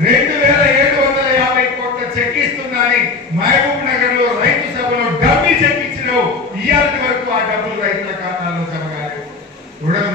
2750 కోట్ల చెక్ ఇస్తున్నాని మహబూబ్ నగర్ లో రైతు సభలో డబ్బి చెక్ ఇచ్చినావు. ఇయాటి వరకు ఆ డబ్బులు రైతుల ఖాతాలో జమ కాలేదు.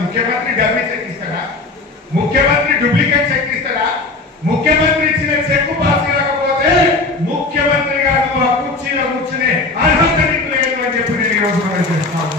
ముఖ్యమంత్రి డబ్బి చెక్ ఇస్తారా? ముఖ్యమంత్రి డూప్లికేట్ చెక్ ఇస్తారా? ముఖ్యమంత్రి ఇచ్చిన చెక్ పాస్ కాకపోతే ముఖ్యమంత్రి గారు ఆ కుర్చీలో కూర్చునే అర్హత నీకు లేదు అని చెప్పి నేను ఈరోజు మనం చేస్తాను.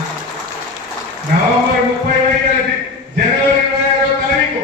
నవంబర్ 30 జనవరి 26వ తారీఖు,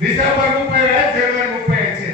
డిసెంబర్ 30 జనవరి 30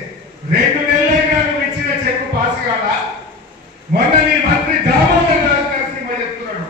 2 నెలలైనా నువ్వు ఇచ్చిన చెక్ పాస్ కాదా? మొన్న నీ మంత్రి దామోదర్ రాజు నరసింహ చెప్తున్నాడు,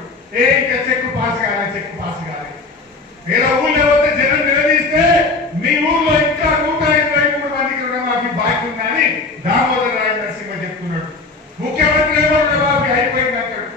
ఇంకా చెక్ పాస్ కాలే, చెక్ పాస్ కాలే. ఏదో ఊళ్ళో పోతే జనం నిలదీస్తే మీ ఊర్లో ఇంకా 123 మందికి రుణమాఫీ బాకీ ఉందని దామోదర్ రాజు నరసింహ చెప్తున్నాడు. ముఖ్యమంత్రి ఏమో రుణమాఫీ అయిపోయింది అంటాడు.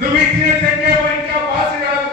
నువ్వు ఇచ్చిన చెక్ ఏమో ఇంకా పాస్ కాదు.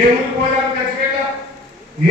ఏ ఊరికి పోదాం ఖచ్చితంగా?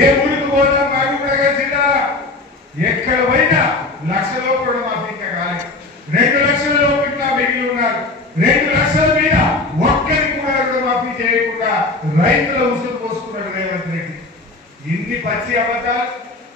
ఏ ఊరికి పోదాం? మహబూబ్ నగర్ జిల్లా ఎక్కడ పోయినా లక్షలో రుణమాఫీ ఇంకా కాలేదు. 2 లక్షల లోపు ఇంకా మిగిలి ఉన్నారు. 2 లక్షల మీద ఒక్కరికి కూడా రుణమాఫీ చేయకుండా రైతుల ఉసురు పోసుకున్నాడు రేవంత్ రెడ్డి. ఇన్ని పచ్చి అబద్ధాలు.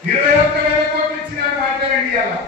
21,000 కోట్లు ఇచ్చిన మాట్లాడండి. అలా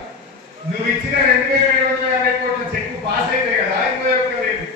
నువ్వు ఇచ్చిన 2,750 కోట్ల చెక్ పాస్ అయితే కదా 21,000.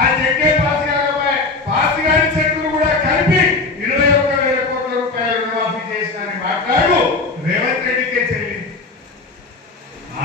ఆ చెక్కే పాస్ కాకపోయా, పాస్ కాని చెక్కులు కూడా కలిపి 21,000 కోట్ల రూపాయలు రుణమాఫీ చేసినని మాట్లాడు రేవంత్ రెడ్డికే చెల్లింది.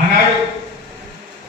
ఆనాడు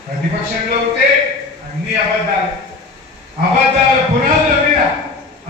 ప్రతిపక్షంలో ఉంటే అన్ని అబద్ధాలు, అబద్ధాల పునాదుల మీద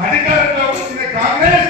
అధికారంలో వచ్చిన కాంగ్రెస్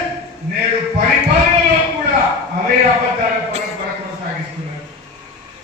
నేడు పరిపాలనలో కూడా అవే అబద్ధాల పరంపర కొనసాగిస్తున్నారు.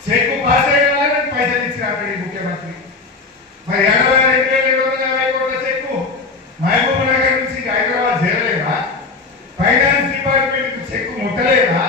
చెక్కు పాస్ అయ్యాలని పైసలు ఇచ్చిన ముఖ్యమంత్రి. మరి 22,750 కోట్ల చెక్కు మహబూబ్ నగర్ నుంచి హైదరాబాద్ చేరలేదా? ఫైనాన్స్ డిపార్ట్మెంట్ కు చెక్కు ముట్టలేదా?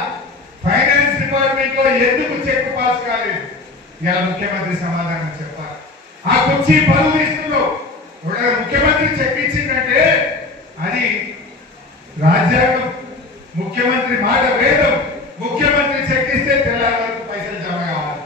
ఫైనాన్స్ డిపార్ట్మెంట్ లో ఎందుకు చెక్కు పాస్ కాలేదు? ఇలా ముఖ్యమంత్రి సమాధానం చెప్పాలి. ఆ కుర్చీ పరువు ఇస్తుందో ముఖ్యమంత్రి చెక్ ఇచ్చిందంటే అది రాజ్యాంగం, ముఖ్యమంత్రి మాట వేదం. ముఖ్యమంత్రి చెక్ ఇస్తే తెల్లారి వరకు పైసలు జమ కావాలి.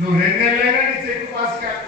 నువ్వు 2 నెలలైనా నీ చెక్ పాస్ కాదు.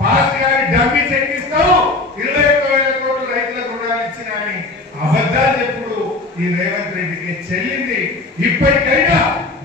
పాస్ కాని డబ్బి చెక్ ఇస్తావు. 21,000 కోట్లు రైతులకు రుణాలు ఇచ్చిన అని అబద్ధాలు చెప్పుడు ఈ రేవంత్ రెడ్డికి చెల్లింది. ఇప్పటికైనా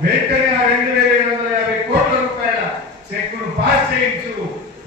వెంటనే ఆ 2,750 కోట్ల రూపాయల చెక్కును పాస్ చేయించు.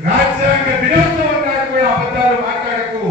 రాజ్యాంగ దినోత్సవం నాడు కూడా అబద్ధాలు మాట్లాడకు.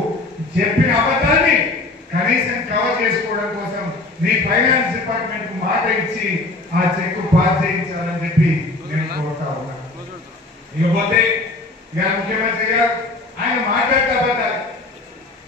చెప్పిన అబద్ధాన్ని కనీసం కవర్ చేసుకోవడం కోసం నీ ఫైనాన్స్ డిపార్ట్మెంట్ కు మాట ఇచ్చి ఆ చెక్కు పాస్ చేయించాలని చెప్పి నేను కోరుతా ఉన్నాను. ఇకపోతే ఇక ముఖ్యమంత్రి గారు ఆయన మాట్లాడితే అబద్ధాలు.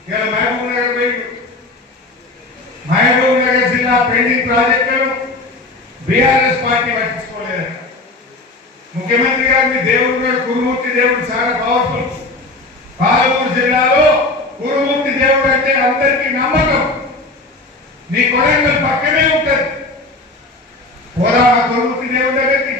ఇవాళ మహబూబ్ నగర్ పోయింది. మహబూబ్ నగర్ జిల్లా పెండింగ్ ప్రాజెక్టులను బీఆర్ఎస్ పార్టీ పట్టించుకోలేదు. ముఖ్యమంత్రి గారు మీ దేవుడు కురుమూర్తి దేవుడు చాలా పవర్ఫుల్. పాలమూరు జిల్లాలో కురుమూర్తి దేవుడు అంటే అందరికీ నమ్మకం. నీ కొడంగల్ పక్కనే ఉంటది. పోరా కురుమూర్తి దేవుడి దగ్గరికి.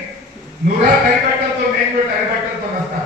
నువ్వురా తడిబట్టలతో, నేను కూడా తడిబట్టలతో వస్తా.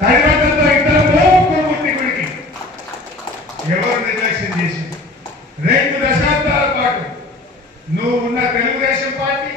తడిబట్టలతో ఇద్దరు కురుమూర్తి గుడికి. ఎవరు నిర్లక్ష్యం చేసి 2 దశాబ్దాల పాటు నువ్వు ఉన్న తెలుగుదేశం పార్టీ,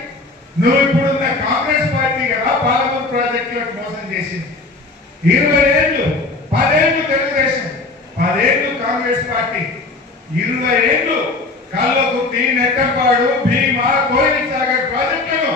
నువ్వు ఇప్పుడున్న కాంగ్రెస్ పార్టీ కదా పాలమూరు ప్రాజెక్టులకు మోసం చేసింది. 20 ఏళ్ళు, 10 ఏళ్ళు తెలుగుదేశం, 10 ఏళ్ళు కాంగ్రెస్ పార్టీ, 20 ఏళ్ళు కల్లకుర్తి, నెట్టంపాడు, భీమా, కోయిల్ సాగర్ ప్రాజెక్టులను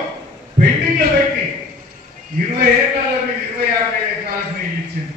పెండింగ్ లో పెట్టి 20 ఏళ్లలో మీరు 26,000 ఎకరాలకు నీళ్ళు ఇచ్చింది.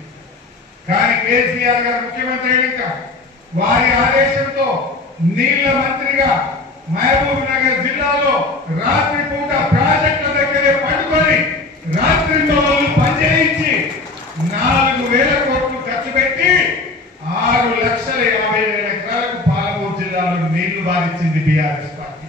కానీ కేసీఆర్ గారు ముఖ్యమంత్రి అయినాక వారి ఆదేశంతో నీళ్ల మంత్రిగా మహబూబ్ నగర్ జిల్లాలో రాత్రి పూట ప్రాజెక్టుల దగ్గరే పడుకొని రాత్రి పనిచేయించి 4,000 కోట్లు ఖర్చు పెట్టి 6,50,000 ఎకరాలకు పాలమూరు జిల్లాలో నీళ్లు బాధించింది బీఆర్ఎస్ పార్టీ.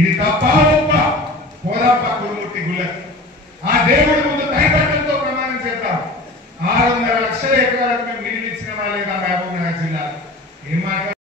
ఇది తప్ప పోదాం కురుమూర్తి గుళ్ళకి. ఆ దేవుడి ముందు తైపట్ట